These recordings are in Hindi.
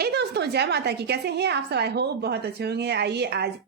हे दोस्तों, जय माता की। कैसे हैं आप सब? आई होप बहुत अच्छे होंगे। आइए आज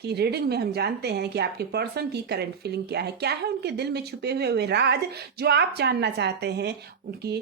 की रीडिंग में हम जानते हैं कि आपके पर्सन की करंट फीलिंग क्या है उनके दिल में छुपे हुए राज जो आप जानना चाहते हैं। उनकी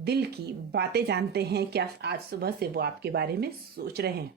दिल की बातें जानते हैं। क्या आज सुबह से वो आपके बारे में सोच रहे हैं?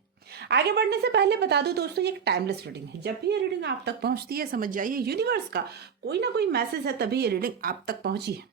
आगे बढ़ने से पहले बता दूं दोस्तों, ये एक टाइमलेस रीडिंग है। जब भी ये रीडिंग आप तक पहुंचती है, समझ जाइए यूनिवर्स का कोई ना कोई मैसेज है, तभी ये रीडिंग आप तक पहुंची है।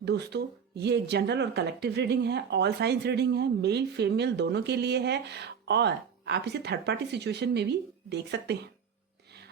दोस्तों, ये एक जनरल और कलेक्टिव रीडिंग है, ऑल साइंस रीडिंग है, मेल फीमेल दोनों के लिए है और आप इसे थर्ड पार्टी सिचुएशन में भी देख सकते हैं।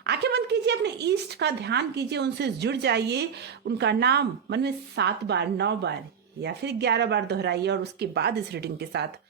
आंखें बंद कीजिए, अपने ईस्ट का ध्यान कीजिए, उनसे जुड़ जाइए। उनका नाम मन में 7 बार, 9 बार या फिर 11 बार दोहराइए और उसके बाद इस रीडिंग के साथ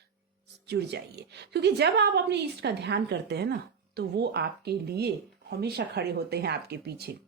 जुड़ जाइए। क्योंकि जब आप अपने ईस्ट का ध्यान करते हैं ना, तो वो आपके लिए हमेशा खड़े होते हैं, आपके पीछे।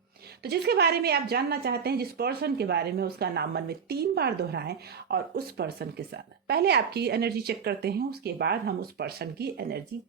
तो जिसके बारे में आप जानना चाहते हैं, जिस पर्सन के बारे में, उसका नाम मन में 3 बार दोहराएं और उस पर्सन के साथ पहले आपकी एनर्जी चेक करते हैं, उसके बाद हम उस पर्सन की एनर्जी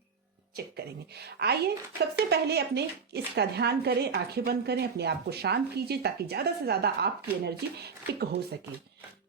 चेक करेंगे। आइए सबसे पहले अपने इसका ध्यान करें, आंखें बंद करें, अपने आप को शांत कीजिए ताकि ज्यादा से ज्यादा आपकी एनर्जी पिक हो सके।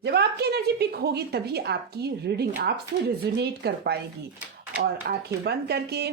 जब आपकी एनर्जी पिक होगी तभी आपकी रीडिंग आपसे रेजोनेट कर पाएगी। और आंखें बंद करके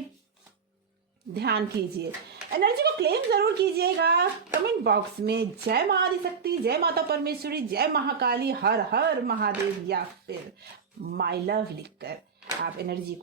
ध्यान कीजिए, एनर्जी को क्लेम जरूर कीजिएगा। कमेंट बॉक्स में जय मां आदिशक्ति, जय माता परमेश्वरी, जय महाकाली, हर हर महादेव या फिर माय लव लिखकर आप एनर्जी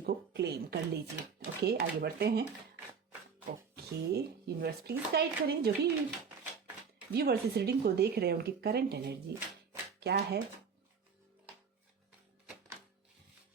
को क्लेम कर लीजिए। ओके, आगे बढ़ते हैं। ओके, यूनिवर्स प्लीज गाइड करें। जो भी व्यूअर्स इस रीडिंग को देख रहे हैं, उनकी करंट एनर्जी क्या है।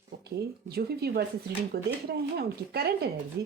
ओके, जो भी व्यूअर्स इस रीडिंग को देख रहे हैं, उनकी करंट एनर्जी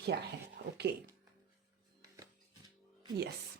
क्या है। Okay, yes,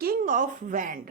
king of wand.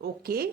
Okay,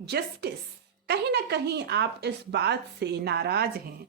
justice. कहीं ना कहीं आप इस बात से नाराज हैं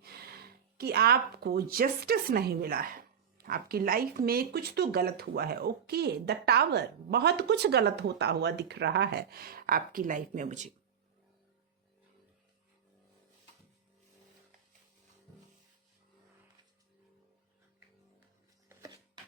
कि आपको जस्टिस नहीं मिला है। आपकी लाइफ में कुछ तो गलत हुआ है। Okay, the tower. बहुत कुछ गलत होता हुआ दिख रहा है आपकी लाइफ में मुझे।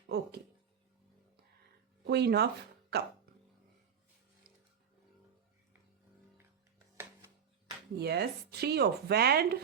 Okay, queen of cup. Yes, 3 of wand,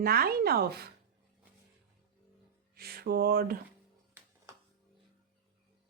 9 of sword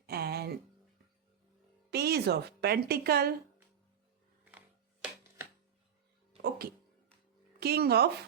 and page of pentacle. Okay, king of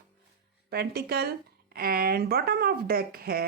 pentacle and bottom of deck है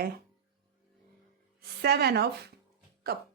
7 of cup।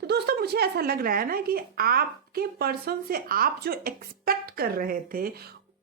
तो दोस्तों, मुझे ऐसा लग रहा है ना कि आपके पर्सन से आप जो एक्सपेक्ट कर रहे थे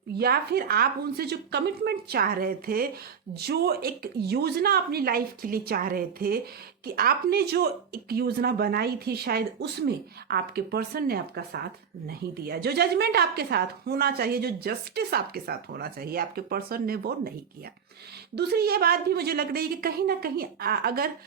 या फिर आप उनसे जो कमिटमेंट चाह रहे थे, जो एक योजना अपनी लाइफ के लिए चाह रहे थे, कि आपने जो एक योजना बनाई थी, शायद उसमें आपके पर्सन ने आपका साथ नहीं दिया। जो जजमेंट आपके साथ होना चाहिए, जो जस्टिस आपके साथ होना चाहिए, आपके पर्सन ने वो नहीं किया। दूसरी ये बात भी मुझे लग रही है कि कहीं ना कहीं अगर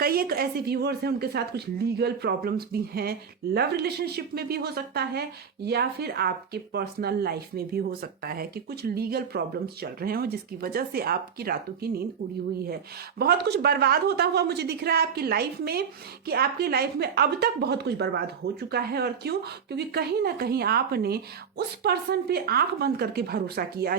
कई एक ऐसे व्यूअर्स हैं, उनके साथ कुछ लीगल प्रॉब्लम्स भी हैं। लव रिलेशनशिप में भी हो सकता है या फिर आपके पर्सनल लाइफ में भी हो सकता है कि कुछ लीगल प्रॉब्लम्स चल रहे हो, जिसकी वजह से आपकी रातों की नींद उड़ी हुई है। बहुत कुछ बर्बाद होता हुआ मुझे दिख रहा है आपकी लाइफ में, कि आपकी लाइफ में अब तक बहुत कुछ बर्बाद हो चुका है। और क्यों? क्योंकि कहीं ना कहीं आपने उस पर्सन पे आंख बंद करके भरोसा किया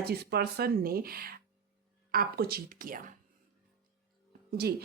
जिस पर्सन ने आपको चीट किया। जी,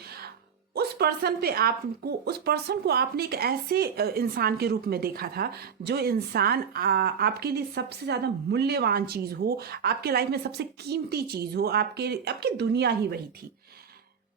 उस पर्सन को आपने एक ऐसे इंसान के रूप में देखा था, जो इंसान आपके लिए सबसे ज्यादा मूल्यवान चीज हो, आपके लाइफ में सबसे कीमती चीज हो, आपकी दुनिया ही वही थी।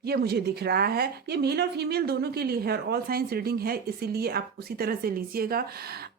ये मुझे दिख रहा है। ये मेल और फीमेल दोनों के लिए है और ऑल साइंस रीडिंग है, इसीलिए आप उसी तरह से लीजिएगा।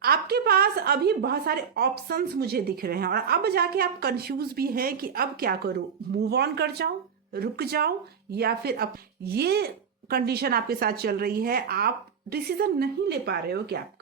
आपके पास अभी बहुत सारे ऑप्शंस मुझे दिख रहे हैं और अब जाके आप कंफ्यूज भी हैं कि अब क्या करूं, मूव ऑन कर जाऊं, रुक जाऊं, या फिर अब ये कंडीशन आपके साथ चल रही है, आप डिसीजन नहीं ले पा रहे हो कि आप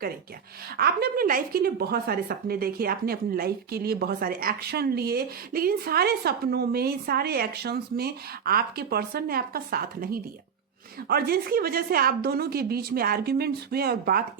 करें क्या। आपने अपनी लाइफ के लिए बहुत सारे सपने देखे, आपने अपनी लाइफ के लिए बहुत सारे एक्शन लिए, लेकिन सारे सपनों में, सारे एक्शंस में आपके पर्सन ने आपका साथ नहीं दिया और जिसकी वजह से आप दोनों के बीच में आर्ग्यूमेंट्स हुए और बात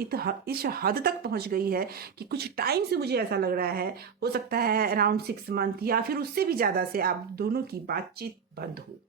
इस हद तक पहुंच गई है कि कुछ टाइम से मुझे ऐसा लग रहा है, हो सकता है अराउंड 6 मंथ या फिर उससे भी ज्यादा से आप दोनों की बातचीत बंद हो।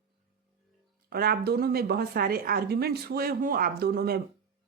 और आप दोनों में बहुत सारे आर्ग्यूमेंट्स हुए हों, आप दोनों में,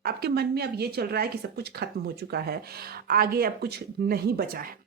आपके मन में अब ये चल रहा है कि सब कुछ खत्म हो चुका है, आगे अब कुछ नहीं बचा है,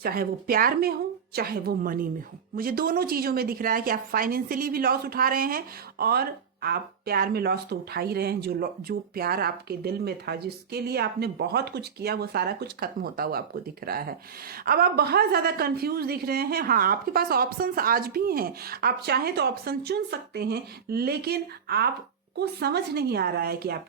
चाहे वो प्यार में हो चाहे वो मनी में हो। मुझे दोनों चीज़ों में दिख रहा है कि आप फाइनेंशियली भी लॉस उठा रहे हैं और आप प्यार में लॉस तो उठा ही रहे हैं। जो प्यार आपके दिल में था, जिसके लिए आपने बहुत कुछ किया, वो सारा कुछ खत्म होता हुआ आपको दिख रहा है। अब आप बहुत ज़्यादा कंफ्यूज दिख रहे हैं। हाँ, आपके पास ऑप्शंस आज भी हैं, आप चाहें तो ऑप्शन चुन सकते हैं, लेकिन आपको समझ नहीं आ रहा है कि आप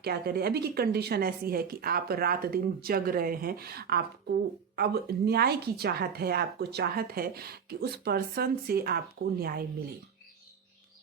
क्या करें। अभी की कंडीशन ऐसी है कि आप रात दिन जग रहे हैं। आपको अब न्याय की चाहत है, आपको चाहत है कि उस पर्सन से आपको न्याय मिले।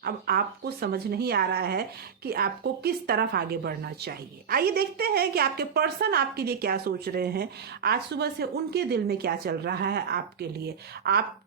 अब आपको समझ नहीं आ रहा है कि आपको किस तरफ आगे बढ़ना चाहिए। आइए देखते हैं कि आपके पर्सन आपके लिए क्या सोच रहे हैं। आज सुबह से उनके दिल में क्या चल रहा है आपके लिए। आप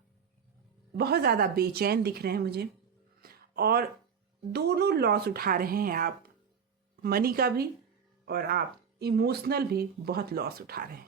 बहुत ज़्यादा बेचैन दिख रहे हैं मुझे, और दोनों लॉस उठा रहे हैं आप, मनी का भी और आप इमोशनल भी बहुत लॉस उठा रहे हैं।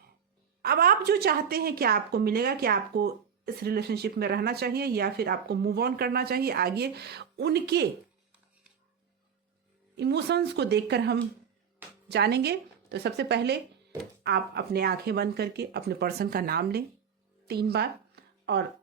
अब आप जो चाहते हैं क्या आपको मिलेगा? क्या आपको इस रिलेशनशिप में रहना चाहिए या फिर आपको मूव ऑन करना चाहिए? आगे उनके इमोशंस को देखकर हम जानेंगे। तो सबसे पहले आप अपने आंखें बंद करके अपने पर्सन का नाम लें 3 बार और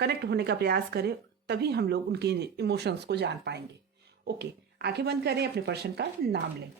कनेक्ट होने का प्रयास करें, तभी हम लोग उनके इमोशंस को जान पाएंगे। ओके, आंखें बंद करें, अपने पर्सन का नाम लें।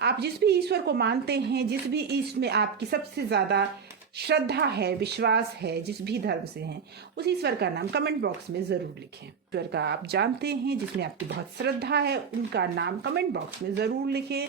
आप जिस भी ईश्वर को मानते हैं, जिस भी ईश्वर में आपकी सबसे ज़्यादा श्रद्धा है, विश्वास है, जिस भी धर्म से हैं, उस ईश्वर का नाम कमेंट बॉक्स में ज़रूर लिखें। ईश्वर का आप जानते हैं जिसमें आपकी बहुत श्रद्धा है, उनका नाम कमेंट बॉक्स में ज़रूर लिखें।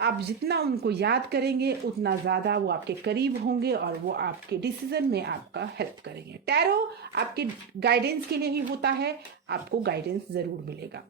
आप जितना उनको याद करेंगे उतना ज़्यादा वो आपके करीब होंगे और वो आपके डिसीजन में आपका हेल्प करेंगे। टैरो आपके गाइडेंस के लिए ही होता है, आपको गाइडेंस ज़रूर मिलेगा।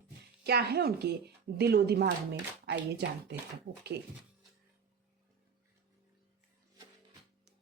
क्या है उनके दिलो दिमाग में, आइए जानते हैं। Okay,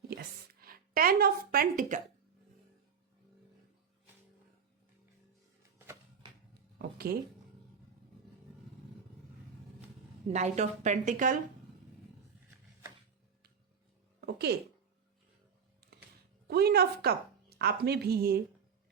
yes, 10 of pentacle. Okay, night of pentacle. Okay, queen of cup. आप में भी ये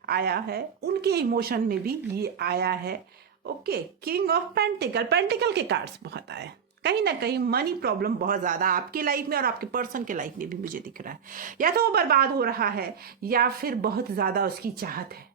आया है, उनके इमोशन में भी ये आया है। Okay, king of pentacle. Pentacle के कार्ड्स बहुत आए। कहीं ना कहीं मनी प्रॉब्लम बहुत ज़्यादा आपके लाइफ में और आपके पर्सन के लाइफ में भी मुझे दिख रहा है। या तो वो बर्बाद हो रहा है या फिर बहुत ज़्यादा उसकी चाहत है,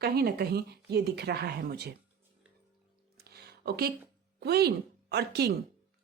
कहीं ना कहीं ये दिख रहा है मुझे। ओके, क्वीन और किंग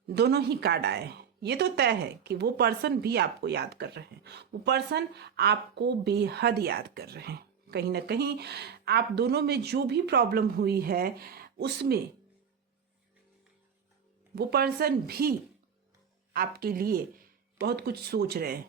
दोनों ही कार्ड आए हैं। ये तो तय है कि वो पर्सन भी आपको याद कर रहे हैं, वो पर्सन आपको बेहद याद कर रहे हैं। कहीं ना कहीं आप दोनों में जो भी प्रॉब्लम हुई है उसमें वो पर्सन भी आपके लिए बहुत कुछ सोच रहे हैं।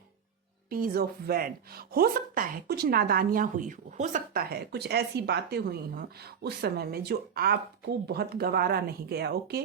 Piece of wand. हो सकता है कुछ नादानियां हुई हो सकता है कुछ ऐसी बातें हुई हों उस समय में जो आपको बहुत गवारा नहीं गया। Okay,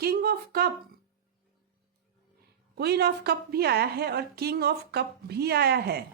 king of cup, queen of cup भी आया है और किंग ऑफ कप भी आया है।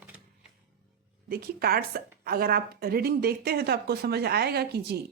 देखिए कार्ड्स, अगर आप रीडिंग देखते हैं तो आपको समझ आएगा कि जी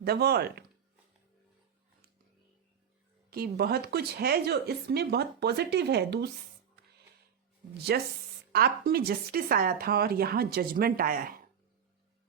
द वर्ल्ड कि बहुत कुछ है जो इसमें बहुत पॉजिटिव है। आप में जस्टिस आया था और यहाँ जजमेंट आया है,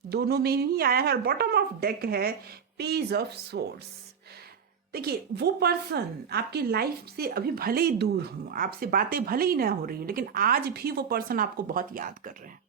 दोनों में ही आया है। और बॉटम ऑफ डेक है पेज ऑफ स्वॉर्ड्स। देखिए वो पर्सन आपकी लाइफ से अभी भले ही दूर हो, आपसे बातें भले ही ना हो रही है, लेकिन आज भी वो पर्सन आपको बहुत याद कर रहे हैं।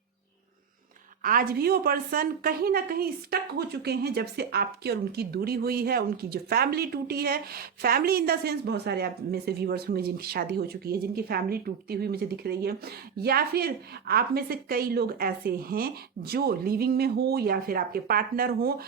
आज भी वो पर्सन कहीं ना कहीं स्टक हो चुके हैं जब से आपकी और उनकी दूरी हुई है, उनकी जो फैमिली टूटी है। फैमिली इन द सेंस, बहुत सारे आप में से व्यूवर्स होंगे जिनकी शादी हो चुकी है, जिनकी फैमिली टूटती हुई मुझे दिख रही है, या फिर आप में से कई लोग ऐसे हैं जो लिविंग में हो या फिर आपके पार्टनर हो।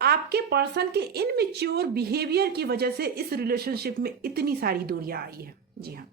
आपके पर्सन के इनमेच्योर बिहेवियर की वजह से इस रिलेशनशिप में इतनी सारी दूरियां आई है। जी हाँ,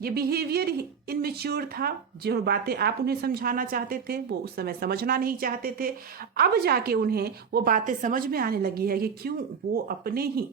ये बिहेवियर इनमेच्योर था। जो बातें आप उन्हें समझाना चाहते थे वो उस समय समझना नहीं चाहते थे। अब जाके उन्हें वो बातें समझ में आने लगी है कि क्यों वो अपने ही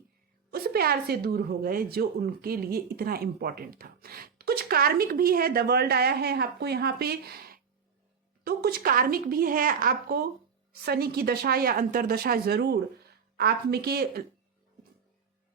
उस प्यार से दूर हो गए जो उनके लिए इतना इम्पोर्टेंट था। कुछ कार्मिक भी है, द वर्ल्ड आया है आपको यहाँ पे, तो कुछ कार्मिक भी है। आपको शनि की दशा या अंतरदशा जरूर आप में के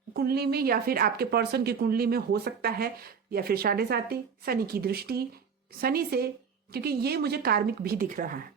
कुंडली में या फिर आपके पर्सन की कुंडली में हो सकता है, या फिर 7.5 शनि की दृष्टि शनि से, क्योंकि ये मुझे कार्मिक भी दिख रहा है।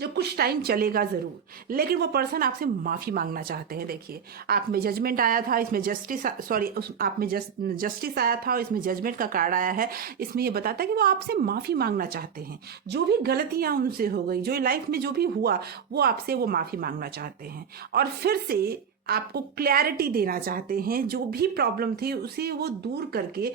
जो कुछ टाइम चलेगा ज़रूर, लेकिन वो पर्सन आपसे माफ़ी मांगना चाहते हैं। देखिए, आप में जजमेंट आया था, इसमें जस्टिस, सॉरी, आप में जस्टिस आया था और इसमें जजमेंट का कार्ड आया है। इसमें ये बताता है कि वो आपसे माफ़ी मांगना चाहते हैं। जो भी गलतियां उनसे हो गई, जो लाइफ में जो भी हुआ, वो आपसे वो माफ़ी मांगना चाहते हैं और फिर से आपको क्लैरिटी देना चाहते हैं। जो भी प्रॉब्लम थी उसे वो दूर करके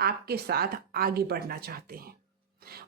आपके साथ आगे बढ़ना चाहते हैं।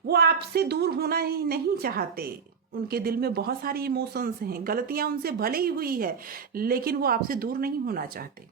वो आपसे दूर होना ही नहीं चाहते। उनके दिल में बहुत सारी इमोशंस हैं, गलतियां उनसे भले ही हुई है, लेकिन वो आपसे दूर नहीं होना चाहते।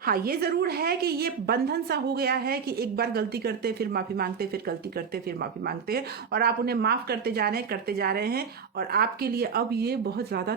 हाँ, ये जरूर है कि ये बंधन सा हो गया है कि एक बार गलती करते फिर माफी मांगते, फिर गलती करते फिर माफी मांगते हैं और आप उन्हें माफ करते जा रहे हैं और आपके लिए अब ये बहुत ज्यादा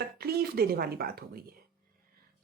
तकलीफ देने वाली बात हो गई है।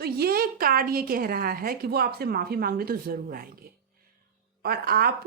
तो ये कार्ड ये कह रहा है कि वो आपसे माफी मांगने तो जरूर आएंगे और आप,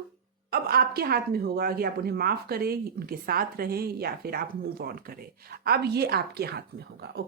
अब आपके हाथ में होगा कि आप उन्हें माफ करें, उनके साथ रहें या फिर आप मूव ऑन करें। अब ये आपके हाथ में होगा।